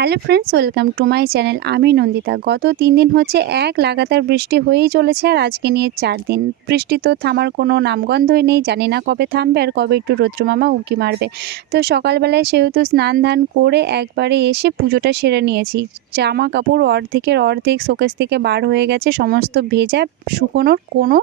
Hello friends, welcome to my channel. আমি নন্দিতা। গত 3 দিন হচ্ছে এক লাগাতার বৃষ্টি হয়েই চলেছে, আর আজকে নিয়ে 4 দিন। বৃষ্টি তো থামার কোনো নামগন্ধই নেই। জানি না কবে থামবে আর কবে একটু রৌদ্রমামা উঁকি মারবে। তো সকালবেলায় সেহেতু স্নান ধান করে একবারে এসে পুজোটা সেরে নিয়েছি। জামা কাপড় অর্ধেকের অর্ধেক শোকেস থেকে বার হয়ে গেছে, সমস্ত ভেজা। শুকোনোর কোনো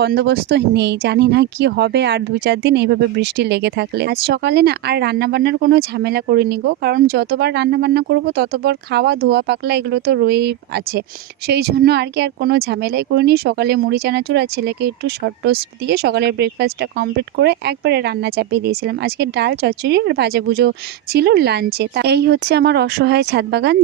বন্দোবস্ত নেই। জানি না কি হবে আর 2-4 দিন এইভাবে বৃষ্টি লেগে থাকলে। আজ সকালে না আর রান্নাবান্নার কোনো ঝামেলা করিনি গো, কারণ যতবার রান্নাবান্না করব ততবার খাওয়া ধোয়া পাকলা এগুলো তো রয়েই আছে। সেই জন্য আর কোনো ঝামেলাই করিনি। সকালে মুড়ি চানাচুর আর ছেলেকে একটু শর্ট টোস্ট দিয়ে সকালের ব্রেকফাস্টটা কমপ্লিট করে একবারে রান্না চাপিয়ে দিয়েছিলাম। আজকে ডাল চচ্চড়ি আর ভাজাভুজো ছিল লাঞ্চে। তা এই হচ্ছে আমার অসহায় ছাদ বাগান,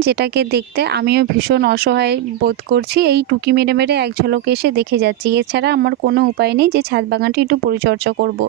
যেটাকে দেখতে আমিও ভীষণ অসহায় বোধ করছি। এই টুকি মেরে মেরে এক ঝলকে এসে দেখে যাচ্ছি। এছাড়া আমার কোনো উপায় নেই যে ছাদ বাগানটি একটু পরিচর্যা করব।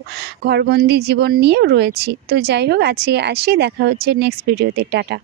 ঘরবন্দি জীবন নিয়ে রয়েছি। তো যাই হোক, আজকে আসি, দেখা হচ্ছে নেক্সট ভিডিওতে। টাটা।